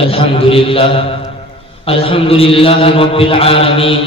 الحمد لله رب العالمين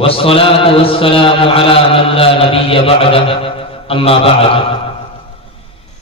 والصلاة والسلام على من لا نبی بعده اما بعد۔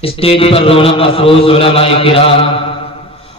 اسٹیج پر رونق افروز علماء کرام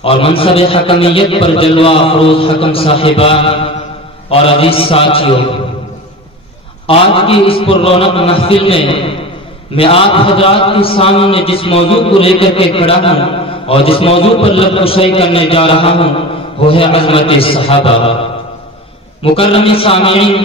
اور منصب حکمیت پر جلوہ افروز حکم صاحبان اور عزیز ساتھیوں، آج کی اس پر رونق محفل میں آپ حضرات کے سامنے جس موضوع کو لے کر کے کھڑا ہوں اور جس موضوع پر لب کشائی کرنے جا رہا ہوں وہ ہے عظمت صحابہ۔ مکرم سامعین،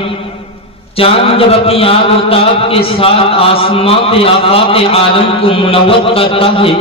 چاند جب اپنی آب و تاب کے ساتھ آسمان پہ آفاق عالم کو منور کرتا ہے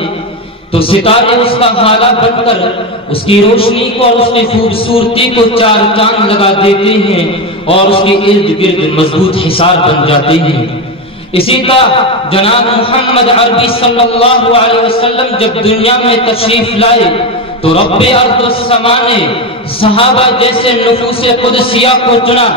تو ستارے اس کا ہالہ بن کر اس کی روشنی کو اور اس کی خوبصورتی کو چار چاند لگا دیتے ہیں اور اس کے ارد گرد مضبوط حصار بن جاتے ہیں۔ اسی طرح جناب محمد عربی صلی اللہ علیہ وسلم جب دنیا میں تشریف لائے تو رب ارض و السماء نے صحابہ جیسے نفوس قدسیہ کو چنا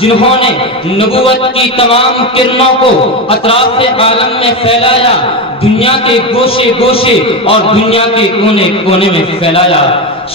جنہوں نے نبوت کی تمام کرنوں کو اطراف عالم میں پھیلایا، دنیا کے گوشے گوشے اور دنیا کے کونے کونے میں پھیلایا۔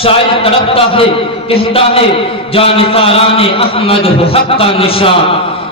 شاعر تڑپتا ہے، کہتا ہے جانثاران احمد ہو حق کا نشاں،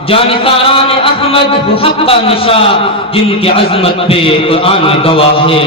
جانثاران احمد ہو حق کا نشاں، جن کی عظمت پہ قرآن گواہ ہے۔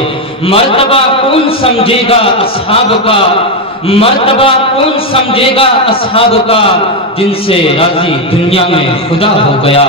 مرتبہ کون سمجھے گا اصحاب کا، مرتبہ کون سمجھے گا اصحاب کا، جن سے راضی دنیا میں خدا ہو گیا۔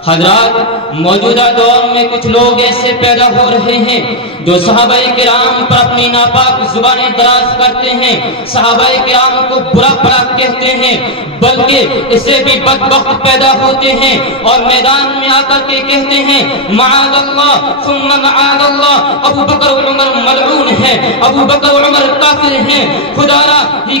حضرات، موجودہ دور میں کچھ لوگ ایسے پیدا ہو رہے ہیں جو صحابہ کرام پر اپنی ناپاک زبانیں دراز کرتے ہیں، صحابہ کرام کو برا بھلا کہتے ہیں، بلکہ اسے بھی بدبخت پیدا ہوتے ہیں اور میدان میں آ کر کے کہتے ہیں معاذ اللہ ثم معاذ اللہ، ابو بکر و عمر ملعون ہیں، ابو بکر و عمر کافر ہیں۔ خدا را یہ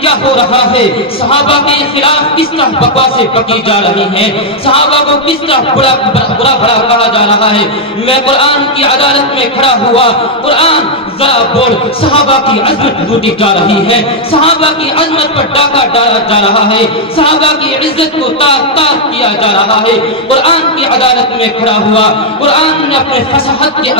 کیا ہو رہا ہے؟ صحابہ کے خلاف کس طرح بکواسیں پکی جا رہی ہیں، صحابہ کو کس طرح برا بھلا کہا جا رہا ہے۔ میں قرآن کی عدالت میں کھڑا ہوا، قرآن ذرا بول، صحابہ کی عظمت لوٹی جا رہی ہے، صحابہ کی عظمت پر ڈاکہ ڈالا جا رہا ہے، صحابہ کی عزت کو تار تار کیا جا رہا ہے۔ قرآن کی عدالت میں کھڑا ہوا، قرآن نے اپنے فصاحت کے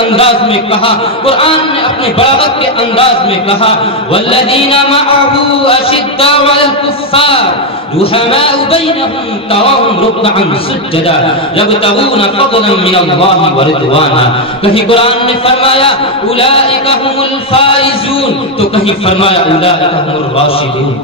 انداز میں کہا، قرآن نے اپنے بلاغت کے انداز میں کہا والذین معه اشداء علی الکفار رحماء بینہم تراہم رکعا سجدا یبتغون فضلا من اللہ ورضوانا۔ کہیں قرآن نے فرمایا اولئک هم الفائزون تو کہیں فرمایا اولئک هم الراشدون۔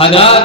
حضرات،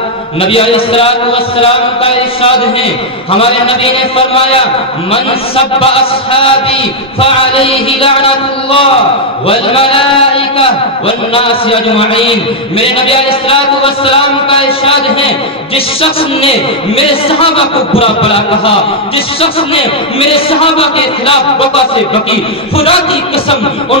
نبی علیہ السلام کا ارشاد ہے، ہمارے نبی نے فرمایا من سب اصحابی فعلیہ لعنت اللہ والملائکہ والناس اجمعین۔ میرے نبی علیہ السلام کا ارشاد ہے جس شخص نے میرے صحابہ کو برا بھلا کہا، جس شخص نے میرے صحابہ کے خلاف بقا سے بکی، خدا کی قسم ان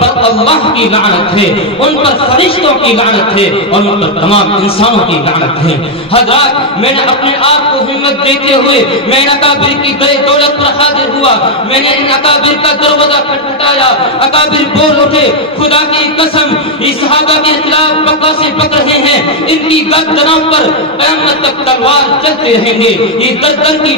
پر اللہ کی لعنت ہے، ان پر فرشتوں کی لعنت ہے اور ان پر تمام انسانوں کی لعنت ہے۔ حضرات، میں نے اپنے آپ کو ہمت دیتے ہوئے میں ان اکابر کی در دولت پر حاضر ہوا، میں نے ان اکابر کا دروازہ کھٹکھٹایا، اکابر بول اٹھے خدا کی قسم یہ صحابہ کے خلاف بقا سے بک رہے ہیں، ان کی گردنوں پر قیامت تک تلوار چلتے رہیں گے، یہ در در کی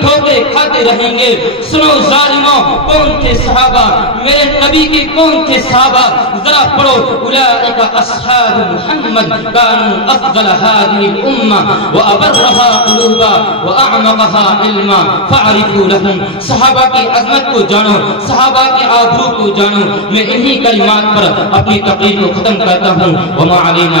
ٹھوکریں کھاتے رہیں گے۔ سنو ظالموں، کون تھے صحابہ؟ میرے نبی کے کون تھے صحابہ؟ ذرا پڑھو اولئک اصحاب محمد کانوا افضل هذه الامه وابرها قلوبا واعمقها علما فاعرفوا لهم۔ صحابہ کی عظمت کو جانو، صحابہ کی آبرو کو جانو۔ میں انہی کلمات پر اپنی تقریر کو ختم کرتا ہوں۔ وما علینا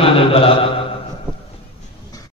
الا البلاغ۔